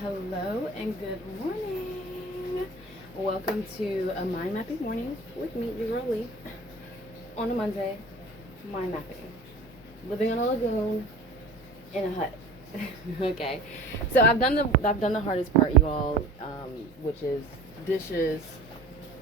Hello and good morning. Welcome to a mind mapping morning with me, your girl Lee, on a Monday. Mind mapping, living on a lagoon in a hut. Okay, so I've done the hardest part, you all, which is dishes,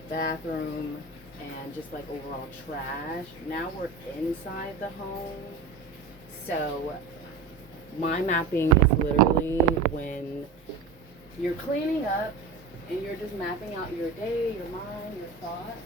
bathroom, and just like overall trash. Now we're inside the home, so mind mapping is literally when you're cleaning up and you're just mapping out your day, your mind, your thoughts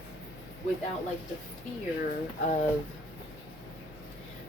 without like the fear of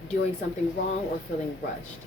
doing something wrong or feeling rushed.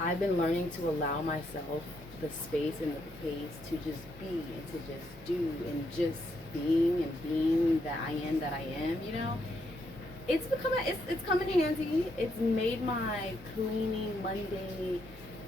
I've been learning to allow myself the space and the pace to just be and to just do and just being that I am, you know? It's come in handy. It's made my cleaning Monday,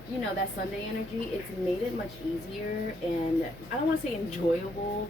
that Sunday energy, it's made it much easier, and I don't want to say enjoyable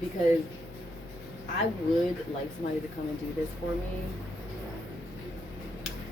because I would like somebody to come and do this for me.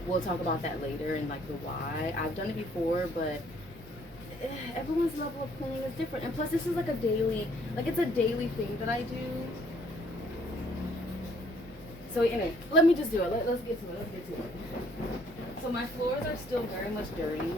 We'll talk about that later and like the why. I've done it before, but everyone's level of cleaning is different. And plus this is like it's a daily thing that I do. So anyway, let me just do it. Let's get to it. So my floors are still very much dirty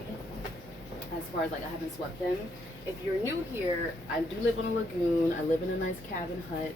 as far as like I haven't swept them. If you're new here, I do live on a lagoon. I live in a nice cabin hut,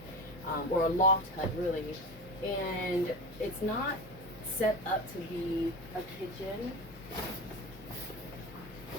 or a loft hut really. And it's not set up to be a kitchen.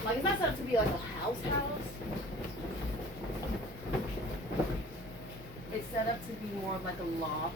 Like it's not set up to be like a house. It's set up to be more of like a loft.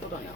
Hold on, y'all.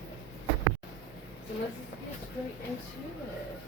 So let's just get straight into it.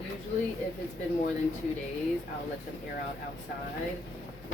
Usually if it's been more than 2 days, I'll let them air out outside.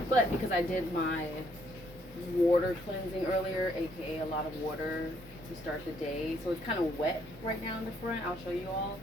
But because I did my water cleansing earlier, aka a lot of water to start the day, so it's kind of wet right now in the front. I'll show you all.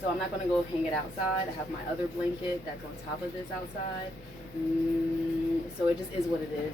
So I'm not going to go hang it outside. I have my other blanket that's on top of this outside. So it just is what it is.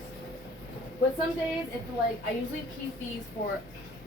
But some days it's like I usually keep these for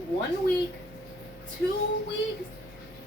1 week, 2 weeks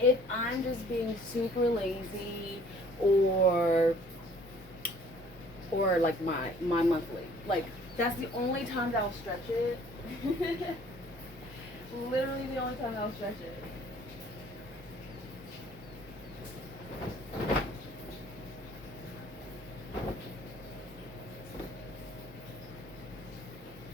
if I'm just being super lazy, or like my monthly. Like that's the only time that I'll stretch it. Literally the only time I'll stretch it.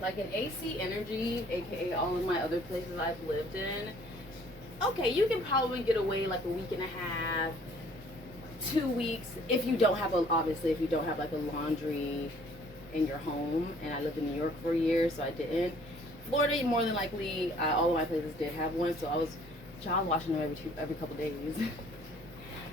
Like an AC Energy, aka all of my other places I've lived in, okay, you can probably get away like a week and a half, 2 weeks, if you don't have if you don't have like a laundry in your home. And I lived in New York for a year, so I didn't. Florida, more than likely, all of my places did have one, so I was child washing them every couple days.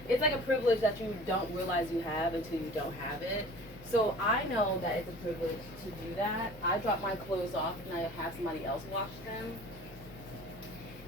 It's like a privilege that you don't realize you have until you don't have it. So I know that it's a privilege to do that. I drop my clothes off and I have somebody else wash them.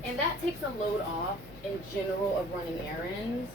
And that takes a load off in general of running errands.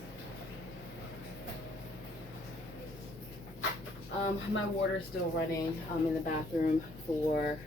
My water's still running in the bathroom for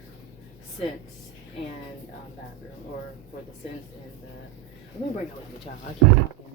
scents and bathroom, or for the scents and the. Let me bring it with me, child. I can't talk in.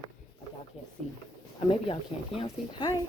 Y'all can't see. Maybe y'all can. Can y'all see? Hi.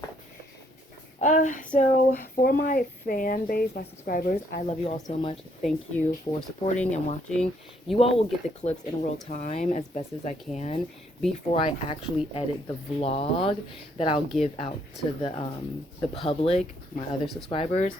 So for my fan base, my subscribers, I love you all so much. Thank you for supporting and watching. You all will get the clips in real time as best as I can before I actually edit the vlog that I'll give out to the public, my other subscribers.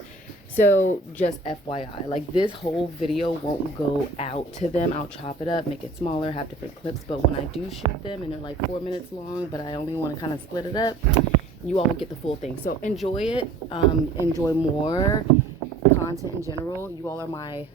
So just FYI, like this whole video won't go out to them. I'll chop it up, make it smaller, have different clips. But when I do shoot them and they're like 4 minutes long, but I only want to kind of split it up, you all will get the full thing. So enjoy it. Enjoy more content in general. You all are my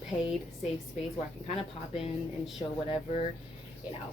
paid safe space where I can kind of pop in and show whatever,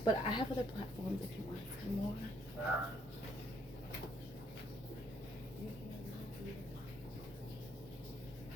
But I have other platforms if you want some more.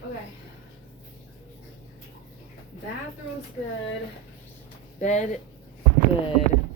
Okay. Bathroom's good. Bed, good.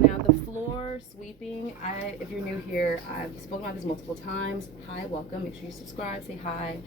Now the floor sweeping, if you're new here, I've spoken about this multiple times. Hi, welcome. Make sure you subscribe, say hi.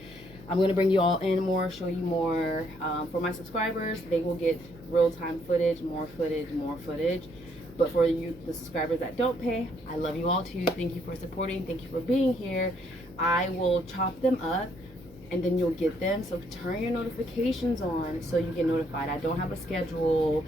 I'm going to bring you all in more, show you more. For my subscribers, they will get real-time footage, more footage, more footage. But for you, the subscribers that don't pay, I love you all too. Thank you for supporting. Thank you for being here. I will chop them up and then you'll get them. So turn your notifications on so you get notified. I don't have a schedule.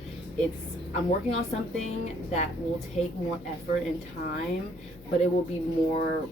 I'm working on something that will take more effort and time, but it will be more,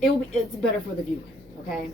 it's better for the viewer, okay?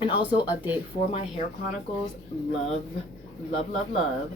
And also update for my hair chronicles, love, love, love, love.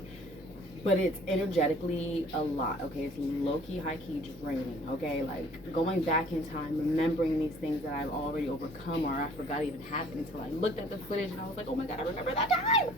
But it's energetically a lot, okay? It's low-key, high-key draining, okay? Like, going back in time, remembering these things that I've already overcome or I forgot even happened until I looked at the footage and I was like, oh my God, I remember that time!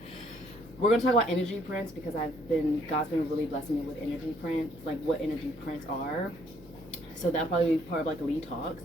We're gonna talk about energy prints because God's been really blessing me with energy prints, like what energy prints are. So that'll probably be part of like the lead talks.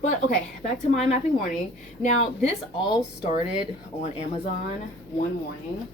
But okay, back to mind mapping morning. Now, this all started on Amazon one morning.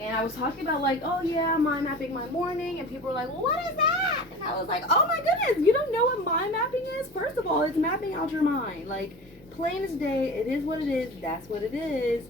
And I was talking about like, oh yeah, mind mapping my morning. And people were like, well, what is that? And I was like, oh my goodness, you don't know what mind mapping is? First of all, it's mapping out your mind. Like, plain as day, it is what it is, that's what it is.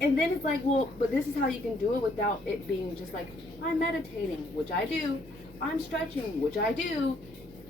And then it's like, well, but this is how you can do it without it being just like, I'm meditating, which I do. I'm stretching, which I do.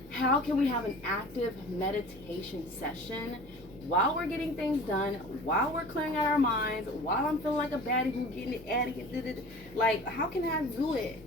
How can we have an active meditation session while we're getting things done, while we're clearing out our minds, while I'm feeling like a baddie who's getting it, adding it, like, how can I do it?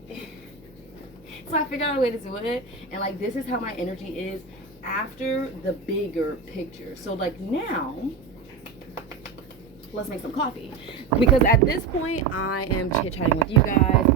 So I figured out a way to do it, and like, this is how my energy is after the bigger picture. So like now, let's make some coffee, because at this point I am chit-chatting with you guys.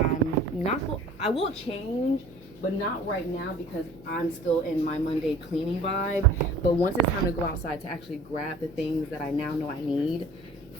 I will change, but not right now because I'm still in my Monday cleaning vibe. But once it's time to go outside to actually grab the things that I now know I need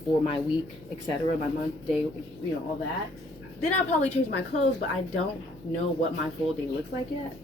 for my week, etc., my month, day, you know, all that, then I'll probably change my clothes. But I don't know what my full day looks like yet.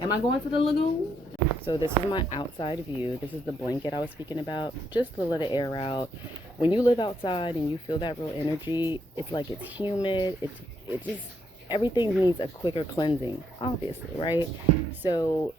Am I going to the lagoon? So this is my outside view. This is the blanket I was speaking about, just to let the air out. When you live outside and you feel that real energy, it's like it's humid. It's just, everything needs a quicker cleansing, obviously, right? So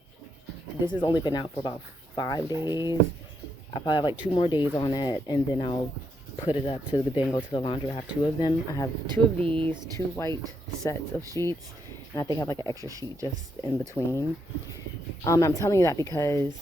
this has only been out for about 5 days. I probably have like 2 more days on it, and then I'll put it up to then go to the laundry. I have 2 of them. I have 2 of these, 2 white sets of sheets, and I think I have like an extra sheet just in between. I'm telling you that because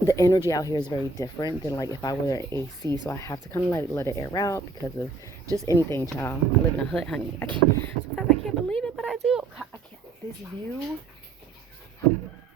the energy out here is very different than like if I were in AC, so I have to kind of let it air out because of just anything, child. I live in a hut, honey. Sometimes I can't believe it, but I do. I can't. This view,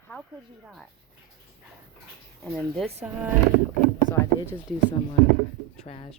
how could you not? And then this side, okay, so I did just do some like trash,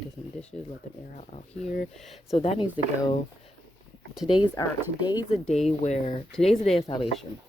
did some dishes, let them air out here. So that needs to go. Today's a day of salvation.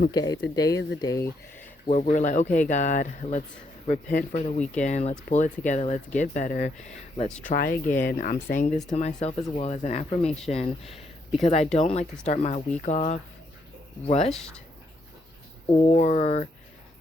Okay, today is a day where we're like, okay, God, let's repent for the weekend. Let's pull it together. Let's get better. Let's try again. I'm saying this to myself as well as an affirmation because I don't like to start my week off rushed or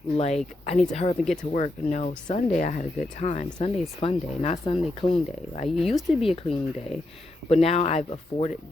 like I need to hurry up and get to work. No, Sunday I had a good time. Sunday is fun day, not Sunday clean day. It used to be a clean day, but now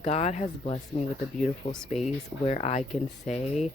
God has blessed me with a beautiful space where I can say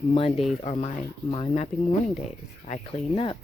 Mondays are my mind mapping morning days. I clean up,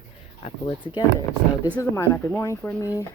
I pull it together. So this is a mind mapping morning for me.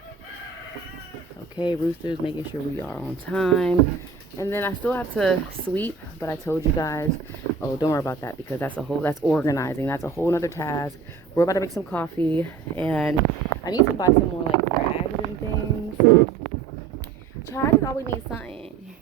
Okay, roosters, making sure we are on time. And then I still have to sweep, but I told you guys, oh, don't worry about that because that's organizing. That's a whole nother task. We're about to make some coffee and I need to buy some more like bags and things. Child, I just always need something.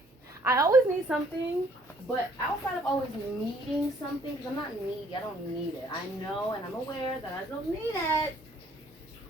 I always need something, but outside of always needing something, because I'm not needy, I don't need it. I know and I'm aware that I don't need it.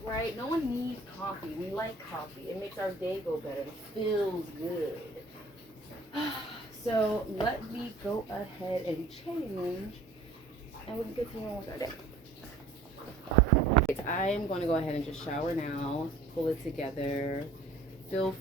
Right? No one needs coffee. We like coffee. It makes our day go better. It feels good. So let me go ahead and change and we can continue with our day. I am going to go ahead and just shower now, pull it together, feel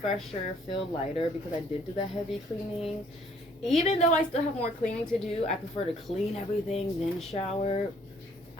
fresher, feel lighter because I did do that heavy cleaning. Even though I still have more cleaning to do, I prefer to clean everything then shower.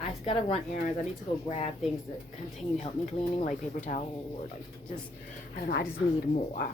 I just gotta run errands. I need to go grab things that continue to help me cleaning, like paper towel or like just, I don't know, I just need more.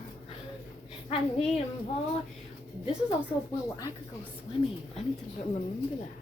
I need more. This is also a point where I could go swimming. I need to remember that.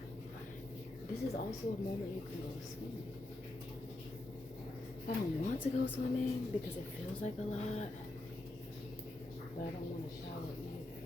This is also a moment you can go swimming. I don't want to go swimming because it feels like a lot, but I don't want to shower either.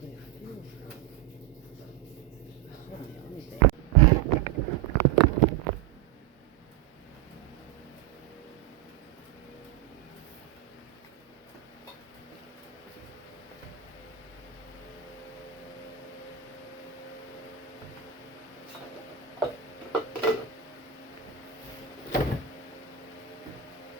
But it feels good. Hold on, let me see.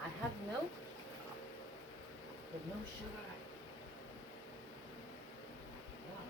I have milk with no sugar. Wow.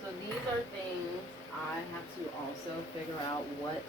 So these are things I have to also figure out what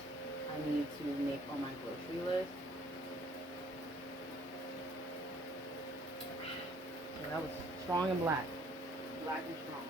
I need to make on my grocery list. So that was strong and black. Black and strong.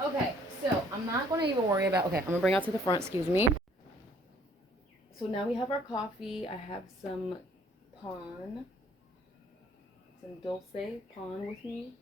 Okay, so I'm not going to even worry about, okay, I'm going to bring out to the front, excuse me. So now we have our coffee. I have some dulce pan with me.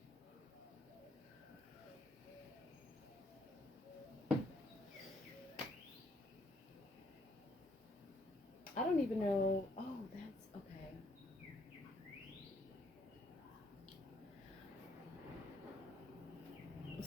I don't even know, oh, that's, okay.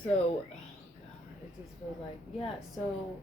So, it just feels like, yeah, so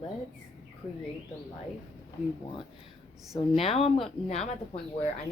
let's create the life we want. So now I'm at the point where I'm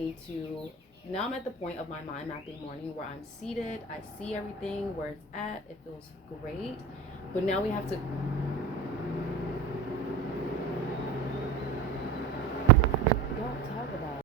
at the point of my mind mapping morning where I'm seated, I see everything where it's at, it feels great. But now we have to don't talk about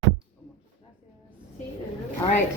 it. All right,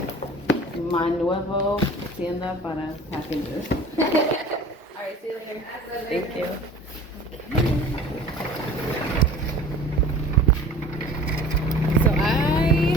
my nuevo tienda para packages. All right, see you later. Thank you. So I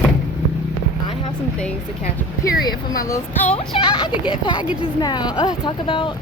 have some things to catch. Period for my little. Oh, child, I could get packages now. Talk about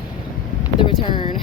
the return.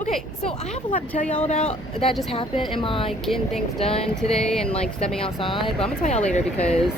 Okay, so I have a lot to tell y'all about that just happened in my getting things done today and like stepping outside. But I'm gonna tell y'all later because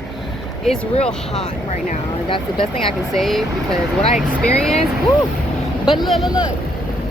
it's real hot right now, and that's the best thing I can say because what I experienced. Woo! But look,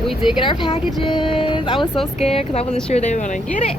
we did get our packages. I was so scared because I wasn't sure they were gonna get it.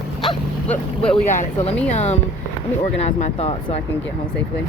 But we got it. So let me organize my thoughts so I can get home safely.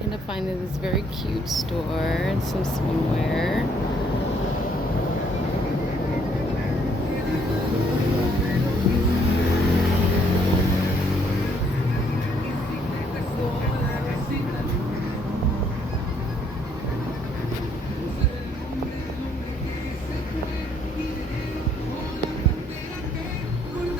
End up finding this very cute store, some swimwear.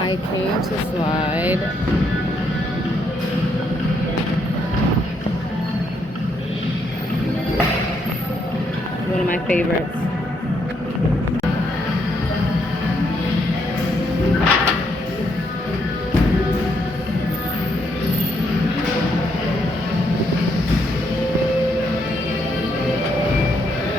I came to slide. One of my favorites.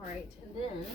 All right, and then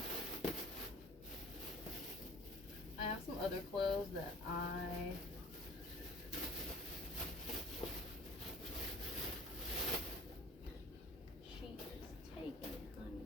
I have some other clothes that she is taking it, honey.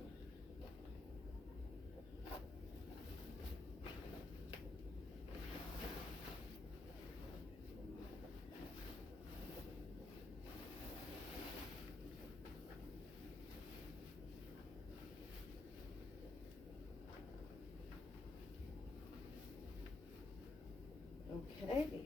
Okay,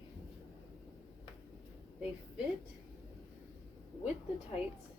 they fit with the tights.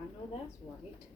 I know that's right.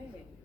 Okay.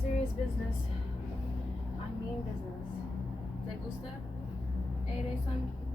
Serious business. I mean business. ¿Te gusta? ¿Eres son?